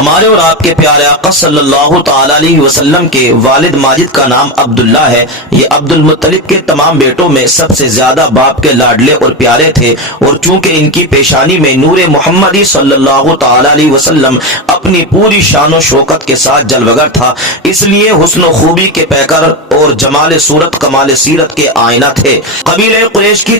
ہمارے اور آپ کے پیارے آقا صلی اللہ تعالی علیہ وسلم کے والد ماجد کا نام عبداللہ ہے۔ یہ عبد المطلب کے تمام بیٹوں میں سب سے زیادہ باپ کے لاڈلے اور پیارے تھے، اور چونکہ ان کی پیشانی میں نور محمدی صلی اللہ تعالی علیہ وسلم اپنی پوری شان و شوکت کے ساتھ جلوگر تھا، اس لیے حسن و خوبی کے پیکر اور جمال صورت کمال سیرت کے آئینہ تھے۔ قبیلہ قریش کی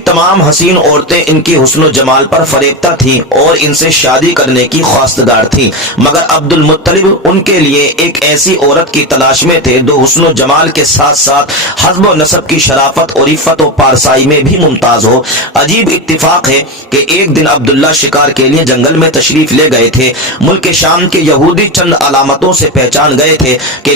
تمام حسین عورتیں ان کی حسن و جمال پر فریفتہ تھیں اور ان سے شادی کرنے کی خواستگار تھیں، مگر عبد المطلب ان کے لیے ایک ایسی عورت کی تلاش میں تھے جو حسن و جمال کے ساتھ ساتھ حسب و نسب کی شرافت اور عفت و پارسائی میں بھی ممتاز ہو۔ عجیب اتفاق ہے کہ ایک دن عبداللہ شکار کے لیے جنگل میں تشریف لے گئے تھے۔ ملک شام کے یہودی چند علامتوں سے پہچان گئے تھے کہ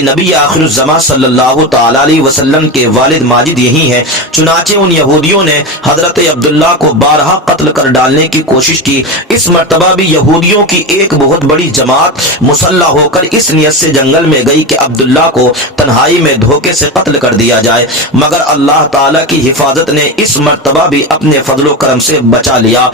نبی آخر الزماں صلی اللہ تعالی علیہ وسلم کے والد ماجد یہی ہیں، چنانچہ ان یہودیوں نے حضرت عبداللہ کو بارہا قتل کر ڈالنے کی کوشش کی۔ اس مرتبہ بھی یہودیوں کی ایک بہت بڑی جماعت مسلح ہو کر اس نیت سے جنگل میں گئی کہ عبداللہ کو تنہائی میں دھوکے سے قتل کر دیا جائے، مگر اللہ تعالی کی حفاظت نے اس مرتبہ بھی اپنے فضل و کرم سے بچا لیا۔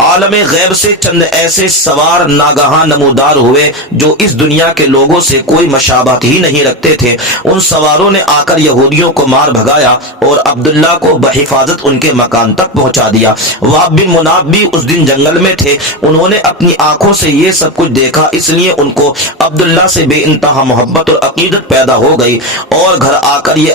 عالم غیب سے چند ایسے سوار ناگہاں نمودار ہوئے جو اس دنیا کے لوگوں سے کوئی مشابہت ہی نہیں رکھتے تھے۔ ان سواروں نے آ کر یہودیوں کو مار بھگایا اور عبداللہ کو بحفاظت ان کے مکان تک پہنچا دیا۔ وہب بن مناف بھی اس دن جنگل میں تھے، انہوں نے اپنی آنکھوں سے یہ سب کچھ دیکھا، اس لیے ان کو عبداللہ سے بے انتہا محبت اور عقیدت پیدا ہو گئی، اور گھر آ کر یہ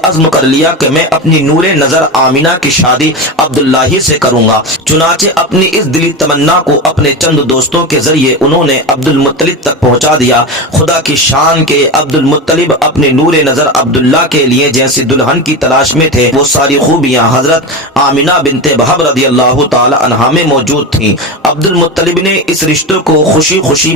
عزم کر لیا کہ میں اپنی نور نظر آمینہ کی شادی عبداللہ ہی سے کروں گا۔ چنانچہ اپنی اس دلی تمنا کو اپنے چند دوستوں کے ذریعے انہوں نے عبد المطلب تک پہنچا دیا۔ خدا کی شان کے عبد المطلب اپنے نور نظر عبداللہ کے لیے جیسی دلہن کی تلاش میں تھے، وہ ساری خوبیاں حضرت آمینہ بنت وہب رضی اللہ تعالی عنہا میں موجود تھیں۔ عبد المطلب نے اس رشتے کو خوشی خوشی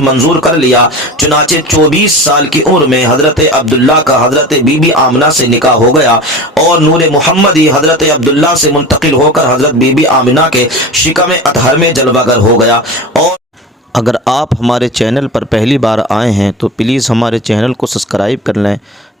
منظور کر لیا، چنانچہ 24 سال کی عمر میں حضرت عبداللہ کا حضرت بی بی آمنہ سے نکاح ہو گیا، اور نور محمدی حضرت عبداللہ سے منتقل ہو کر حضرت بی بی آمنہ کے شکم اطہر میں جلوہ گر ہو گیا۔ اور اگر آپ ہمارے چینل پر پہلی بار آئے ہیں تو پلیز ہمارے چینل کو سبسکرائب کر لیں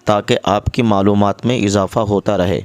تاکہ آپ کی معلومات میں اضافہ ہوتا رہے۔